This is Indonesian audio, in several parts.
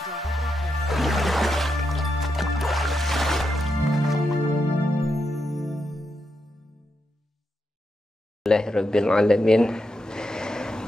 Rabbil alamin.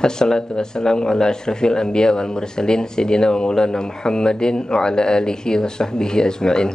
Assalatu wassalamu ala asyrafil anbiya wal mursalin sayyidina wa maulana Muhammadin wa ala alihi wa sahbihi ajma'in.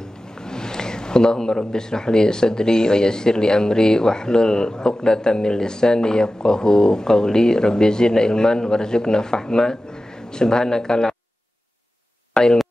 Allahumma rabbi shrah li sadri wa yassir li amri wahlul 'uqdatam min lisani yafqahu qawli. Rabbi zidna ilman warzuqna fahma. Subhanaka la ilma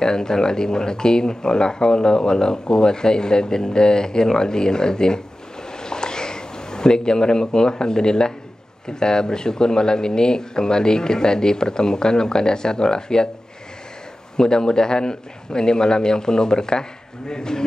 illa antal alimul hakim. Wa la haula wa la quwwata illa billahil aliyyil azim. Baik jamaah rahimakumullah, alhamdulillah kita bersyukur malam ini kembali kita dipertemukan dalam keadaan sehat walafiat. Mudah-mudahan ini malam yang penuh berkah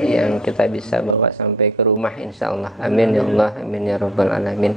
yang kita bisa bawa sampai ke rumah insyaallah. Amin ya Allah, amin ya rabbal alamin.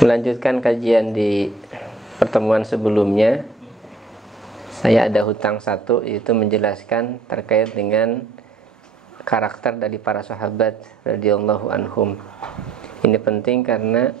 Melanjutkan kajian di pertemuan sebelumnya, saya ada hutang satu, yaitu menjelaskan terkait dengan karakter dari para sahabat radhiyallahu anhum. Ini penting karena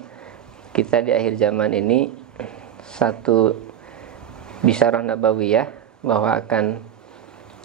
kita di akhir zaman ini satu bisyarah nabawiyah bahwa akan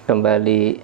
kembali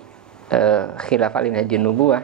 khilafah al-Hajjin nubuwah,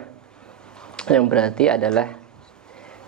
yang berarti adalah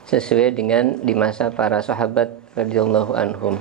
sesuai dengan di masa para sahabat radhiyallahu anhum.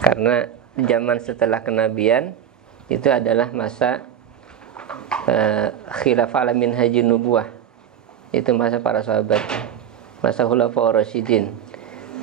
Karena zaman setelah kenabian itu adalah masa khilafah al-Hajjin nubuwah, itu masa para sahabat, masa khulafaur rasyidin.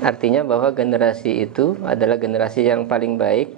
Artinya bahwa generasi itu adalah generasi yang paling baik.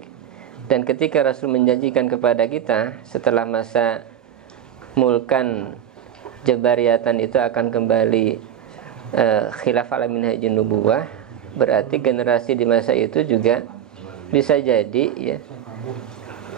Dan ketika Rasul menjanjikan kepada kita setelah masa mulkan jabariyatan itu akan kembali khilafah al-Hajjin nubuwah, berarti generasi di masa itu juga bisa jadi ya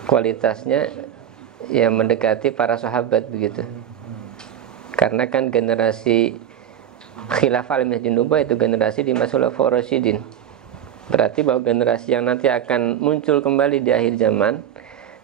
kualitasnya ya mendekati para sahabat begitu. Karena kan generasi khilafah al-Hajjin nubuwah itu generasi di masa khulafaur rasyidin. Berarti bahwa generasi yang nanti akan muncul kembali di akhir zaman,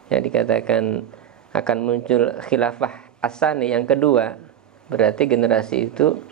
yang dikatakan akan muncul khilafah as-sani yang kedua, berarti generasi itu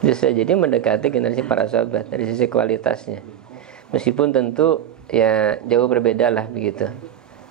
bisa jadi mendekati generasi para sahabat dari sisi kualitasnya. Meskipun tentu ya jauh berbeda lah begitu,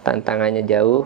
tantangannya jauh,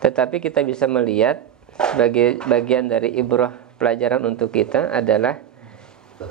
tetapi kita bisa melihat sebagai bagian dari ibrah, pelajaran untuk kita adalah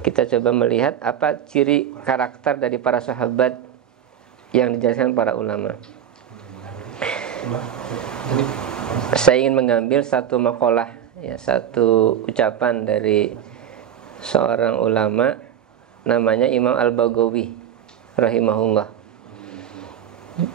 kita coba melihat apa ciri karakter dari para sahabat yang dijelaskan para ulama. Saya ingin mengambil satu maqalah ya, satu ucapan dari seorang ulama namanya Imam Al-Baghawi rahimahullah.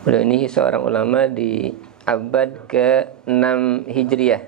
Beliau ini seorang ulama di abad ke-6 Hijriah.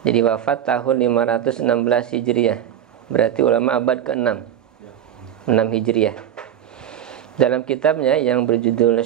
Jadi wafat tahun 516 Hijriah. Berarti ulama abad ke-6 Hijriah. Dalam kitabnya yang berjudul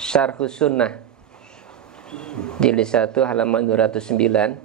Syarhus Sunnah, jilid 1 halaman 209.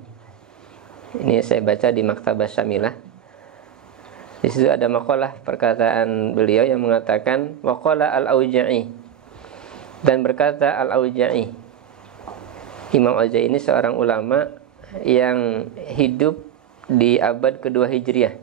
Ini saya baca di Maktabah Syamilah. Di situ ada maqalah perkataan beliau yang mengatakan waqala al-Auza'i, dan berkata al-Auza'i. Imam Auza'i ini seorang ulama yang hidup di abad kedua Hijriah,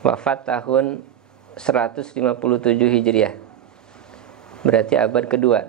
wafat tahun 157 Hijriah. Berarti abad kedua,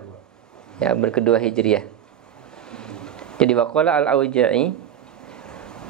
ya, abad kedua Hijriah. Jadi waqala al-Auza'i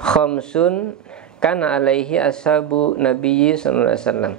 khamsun kana alaihi ashabu nabiyyi sallallahu alaihi wasallam.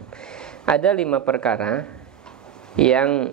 Ada 5 perkara yang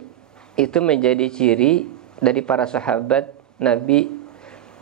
itu menjadi ciri dari para sahabat Nabi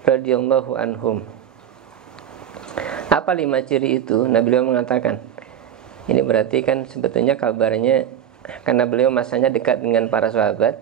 radhiyallahu anhum. Apa 5 ciri itu? Nah, beliau mengatakan, ini berarti kan sebetulnya kabarnya karena beliau masanya dekat dengan para sahabat,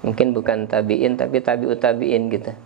mungkin bukan tabi'in tapi tabi'ut tabi'in gitu.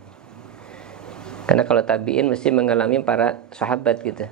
Karena kalau tabi'in mesti mengalami para sahabat gitu.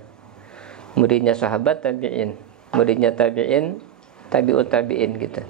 Muridnya sahabat tabi'in, muridnya tabi'in, tabi'ut tabi'in gitu.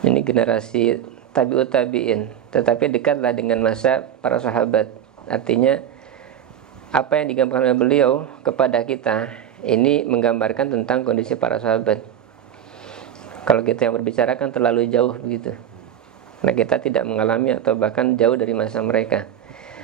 Ini generasi tabi'ut tabi'in, tetapi dekatlah dengan masa para sahabat. Artinya apa yang digambarkan oleh beliau kepada kita ini menggambarkan tentang kondisi para sahabat. Kalau kita yang berbicara kan terlalu jauh begitu, nah kita tidak mengalami atau bahkan jauh dari masa mereka.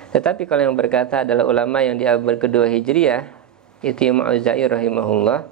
Tetapi kalau yang berkata adalah ulama yang di abad kedua Hijriah, itu Imam Auza'i rahimahullah.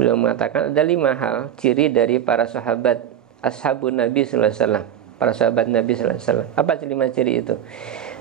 Beliau mengatakan ada 5 hal ciri dari para sahabat ashabun Nabi sallallahu alaihi wasallam. para sahabat Nabi sallallahu alaihi wasallam. Apa 5 ciri itu?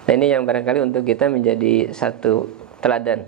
Nah, ini yang barangkali untuk kita menjadi satu teladan.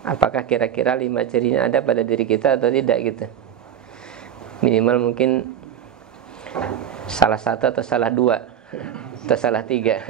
Apakah kira-kira 5 cirinya ada pada diri kita atau tidak gitu. Minimal mungkin salah 1 atau salah 2 atau salah 3.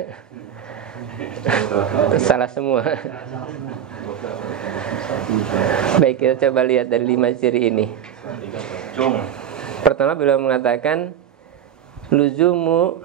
Salah semua. Baik, kita coba lihat dari 5 ciri ini. Pertama, beliau mengatakan luzumul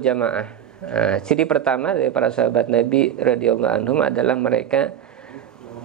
jamaah. Nah, ciri pertama dari para sahabat Nabi radhiyallahu anhum adalah mereka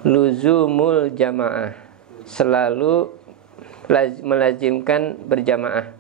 luzumul jamaah, selalu melazimkan berjamaah.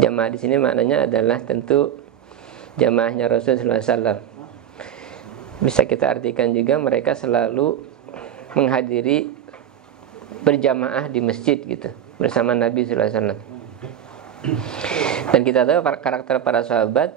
Jamaah di sini maknanya adalah tentu jamaahnya Rasulullah SAW. Bisa kita artikan juga mereka selalu menghadiri berjamaah di masjid gitu bersama Nabi SAW. Dan kita tahu karakter para sahabat,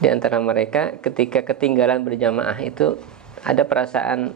di antara mereka ketika ketinggalan berjamaah itu ada perasaan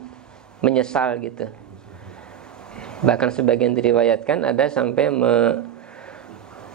menyesal gitu. Bahkan sebagian diriwayatkan ada sampai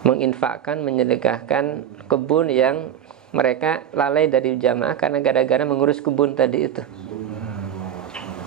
menginfakkan, menyedekahkan kebun yang mereka lalai dari jamaah karena gara-gara mengurus kebun tadi itu.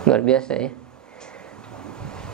Luar biasa ya.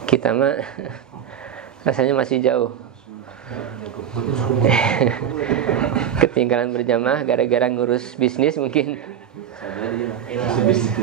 Kita mah rasanya masih jauh. Ketinggalan berjamaah gara-gara ngurus bisnis mungkin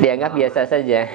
dianggap biasa saja.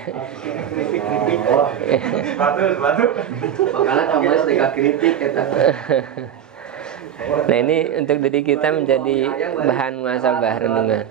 Nah, ini untuk diri kita menjadi bahan muhasabah renungan.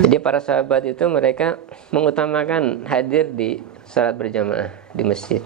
Jadi para sahabat itu mereka mengutamakan hadir di salat berjamaah di masjid.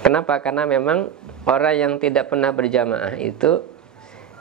Kenapa? Karena memang orang yang tidak pernah berjamaah itu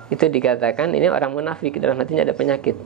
dikatakan ini orang munafik, dalam hatinya ada penyakit.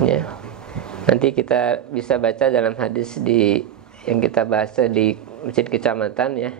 Ya. Nanti kita bisa baca dalam hadis yang kita bahas di masjid kecamatan ya.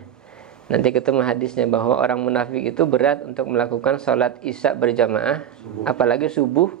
Nanti ketemu hadisnya bahwa orang munafik itu berat untuk melakukan sholat isya berjamaah, apalagi subuh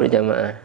berjamaah.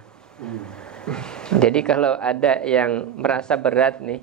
Jadi kalau ada yang merasa berat nih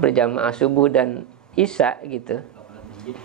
berjamaah subuh dan isya gitu,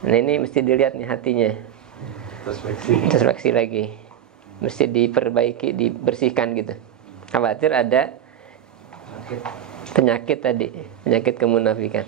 nah ini mesti dilihat nih hatinya, introspeksi lagi, mesti diperbaiki, dibersihkan gitu. Khawatir ada penyakit tadi, penyakit kemunafikan.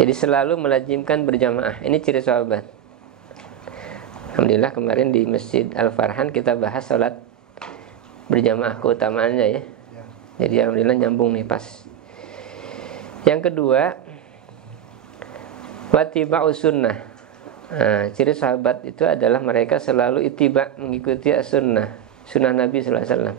Jadi selalu melazimkan berjamaah. Ini ciri sahabat. Alhamdulillah kemarin di Masjid Al-Farhan kita bahas sholat berjamaah, keutamaannya ya. Jadi alhamdulillah nyambung nih pas. Yang kedua, wattiba'us sunnah. Nah, ciri sahabat itu adalah mereka selalu ittiba, mengikuti as-sunnah, sunnah Nabi sallallahu alaihi wasallam.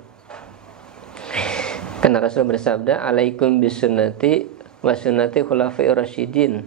Karena Rasul bersabda, "Alaikum bisunnati wa sunnati khulafa'ir rasyidin."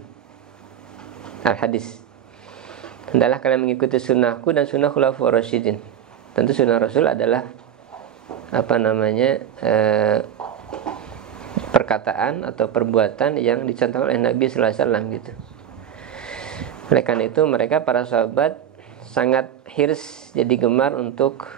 Al-hadis. Hendaklah kalian mengikuti sunnahku dan sunnah khulafa'ir rasyidin. Tentu sunnah Rasul adalah perkataan atau perbuatan yang dicontohkan oleh Nabi sallallahu alaihi wasallam gitu. Oleh karena itu mereka para sahabat sangat hirs, jadi gemar untuk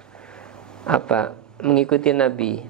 mengikuti Nabi.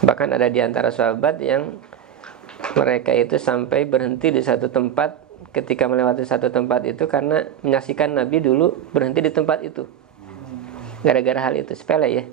Bahkan ada di antara sahabat yang mereka itu sampai berhenti di satu tempat ketika melewati satu tempat itu karena menyaksikan Nabi dulu berhenti di tempat itu. Gara-gara hal itu, sepele ya,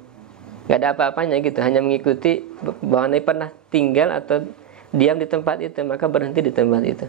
gak ada apa-apanya gitu, hanya mengikuti bahwa Nabi pernah tinggal atau diam di tempat itu, maka berhenti di tempat itu.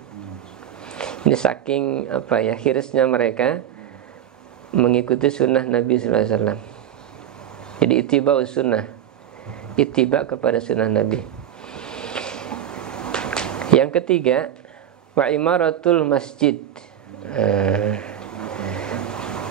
Ini saking hirisnya mereka mengikuti sunnah Nabi sallallahu alaihi wasallam. Jadi ittiba'us sunnah, ittiba kepada sunnah Nabi. Yang ketiga, wa imaratul masjid.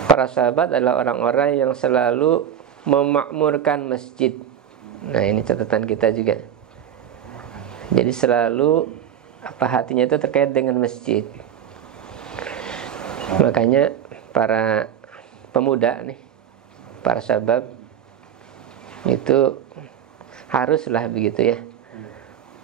Para sahabat adalah orang-orang yang selalu memakmurkan masjid. Nah, ini catatan kita juga. Jadi selalu hatinya itu terkait dengan masjid. Makanya para pemuda nih, para sahabat itu haruslah begitu ya,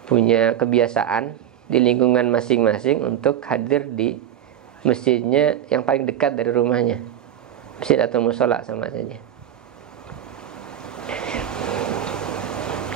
punya kebiasaan di lingkungan masing-masing untuk hadir di masjidnya yang paling dekat dari rumahnya. Masjid atau musola sama saja.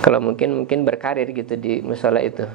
Kalau mungkin berkarir gitu di musola itu.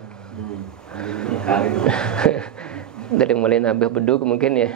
Dari mulai nabih beduk mungkin ya,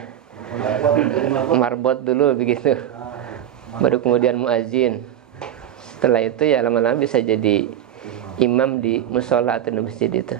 marbot dulu begitu, baru kemudian muazin. Setelah itu ya lama-lama bisa jadi imam di musola atau di masjid itu.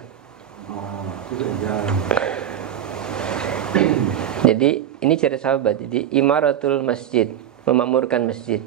Jadi ini ciri sahabat. Jadi imaratul masjid, memakmurkan masjid.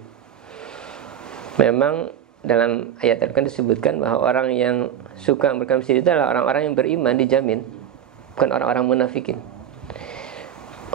Memang dalam ayat Al-Quran disebutkan bahwa orang yang suka memakmurkan masjid itu adalah orang-orang yang beriman, dijamin. Bukan orang-orang munafikin.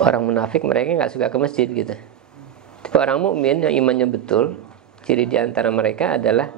Orang munafik mereka nggak suka ke masjid gitu. Tapi orang mukmin yang imannya betul, ciri di antara mereka adalah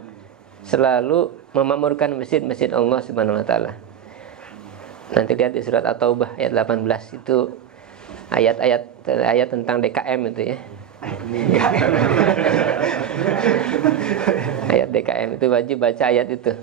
selalu memakmurkan masjid-masjid Allah Subhanahu wa taala. Nanti lihat di surat At-Taubah ayat 18 itu ayat tentang DKM itu ya. Ayat DKM itu wajib baca ayat itu.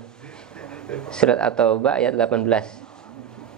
Surat At-Taubah ayat 18.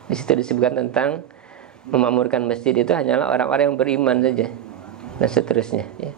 Di situ disebutkan tentang memakmurkan masjid itu hanyalah orang-orang yang beriman saja, dan seterusnya ya.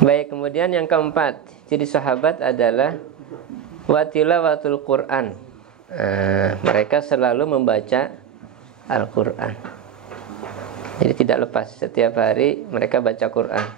Baik, kemudian yang keempat, jadi sahabat adalah watilawatul Quran. Mereka selalu membaca Al-Quran. Jadi tidak lepas, setiap hari mereka baca Quran.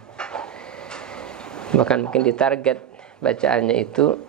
Bahkan mungkin ditarget bacaannya itu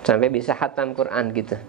sampai bisa khatam Quran gitu.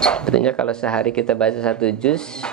Sebetulnya kalau sehari kita baca 1 juz,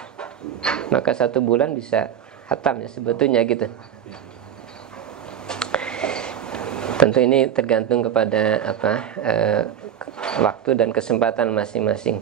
maka 1 bulan bisa khatam ya sebetulnya gitu. Tentu ini tergantung kepada waktu dan kesempatan masing-masing.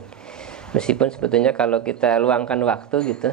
Meskipun sebetulnya kalau kita luangkan waktu gitu,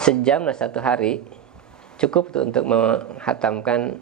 sejam lah 1 hari cukup tuh untuk menghatamkan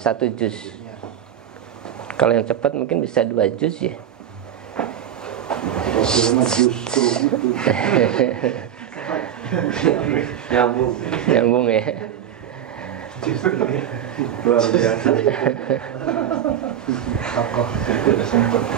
1 juz. Kalau yang cepat mungkin bisa 2 juz ya. Nyambung ya. Luar biasa.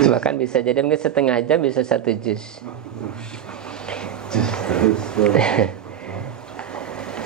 Bahkan bisa jadi mungkin setengah jam bisa 1 juz.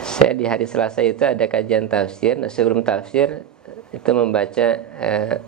Saya di hari Selasa itu ada kajian tafsir. Nah, sebelum tafsir itu membaca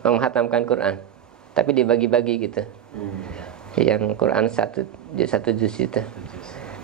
menghatamkan Quran, tapi dibagi-bagi gitu. Yang Quran satu juz itu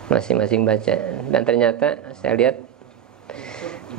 masing-masing baca. Dan ternyata saya lihat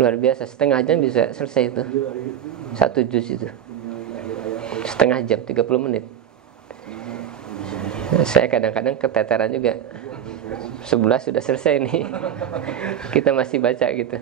luar biasa, setengah jam bisa selesai itu 1 juz itu. Setengah jam, 30 menit. Saya kadang-kadang keteteran juga, 11 sudah selesai nih. Kita masih baca gitu.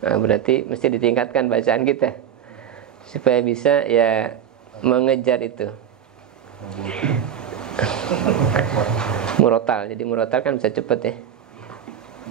Nah, berarti mesti ditingkatkan bacaan kita supaya bisa ya mengejar itu murotal. Jadi murotal kan bisa cepet ya,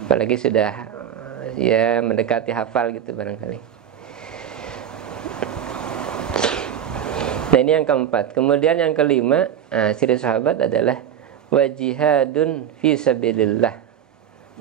apalagi sudah ya mendekati hafal gitu barangkali. Nah, ini yang keempat. Kemudian yang kelima, ciri sahabat adalah wajihadun fi sabilillah.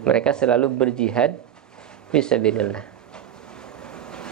Mereka selalu berjihad fi sabilillah.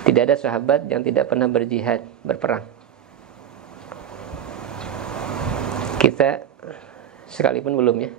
Tidak ada sahabat yang tidak pernah berjihad, berperang. Kita sekalipun belum ya.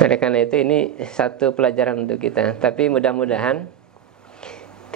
Oleh karena itu ini satu pelajaran untuk kita. Tapi mudah-mudahan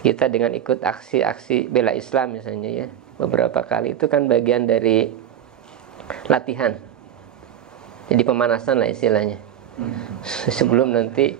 kita dengan ikut aksi-aksi bela Islam misalnya ya, beberapa kali itu kan bagian dari latihan. Jadi pemanasan lah istilahnya. Sebelum nanti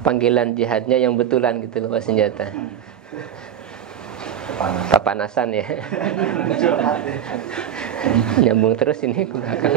panggilan jihadnya yang betulan gitu bawa senjata. Papanasan ya. Nyambung terus ini ke belakang.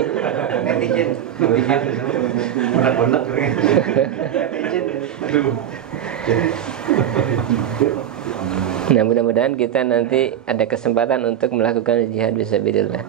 Nah, mudah-mudahan kita nanti ada kesempatan untuk melakukan jihad fisabilillah.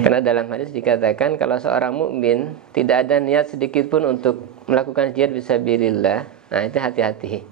Karena dalam hadis dikatakan kalau seorang mukmin tidak ada niat sedikit pun untuk melakukan jihad fisabilillah, nah itu hati-hati.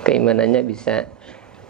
Keimanannya bisa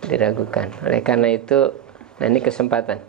diragukan. Oleh karena itu, nah ini kesempatan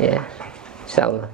ya, insyaallah.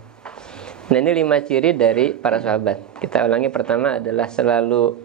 Nah, ini 5 ciri dari para sahabat. Kita ulangi. Pertama adalah selalu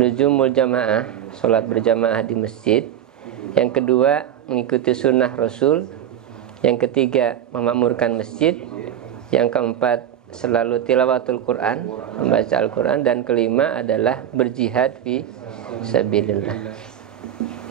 nuzumul jamaah, sholat berjamaah di masjid. Yang kedua, mengikuti sunnah Rasul. Yang ketiga, memakmurkan masjid. Yang keempat, selalu tilawatul Quran, membaca Al-Quran, dan kelima adalah berjihad fi sabilillah.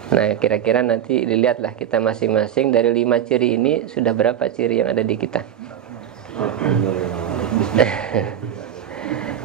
Nah, kira-kira nanti dilihatlah kita masing-masing dari 5 ciri ini sudah berapa ciri yang ada di kita.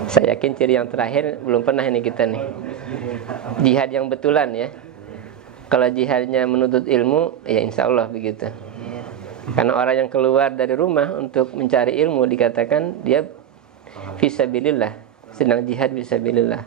Saya yakin ciri yang terakhir belum pernah ini kita nih. Jihad yang betulan ya. Kalau jihadnya menuntut ilmu, ya insya Allah begitu. Karena orang yang keluar dari rumah untuk mencari ilmu dikatakan dia fisabilillah, sedang jihad fisabilillah.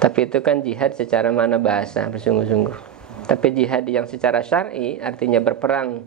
Tapi itu kan jihad secara mana bahasa, bersungguh-sungguh. Tapi jihad yang secara syar'i, artinya berperang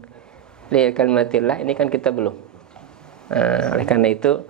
li kalimatillah, ini kan kita belum. Nah, oleh karena itu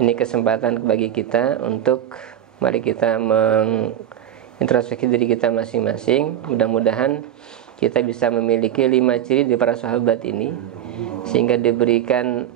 ini kesempatan bagi kita untuk mari kita mengintrospeksi diri kita masing-masing. Mudah-mudahan kita bisa memiliki 5 ciri dari para sahabat ini, sehingga diberikan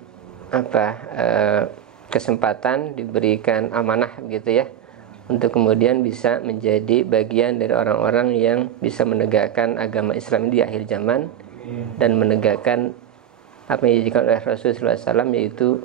kesempatan, diberikan amanah gitu ya, untuk kemudian bisa menjadi bagian dari orang-orang yang bisa menegakkan agama Islam di akhir zaman dan menegakkan apa yang dijanjikan oleh Rasulullah SAW, yaitu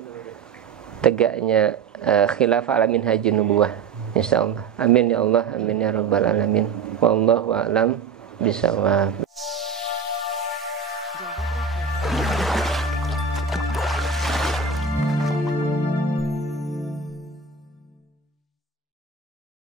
tegaknya khilafah ala minhajin nubuwah, insyaallah. Amin ya Allah, amin ya rabbal alamin. Wallahu a'lam bishawab.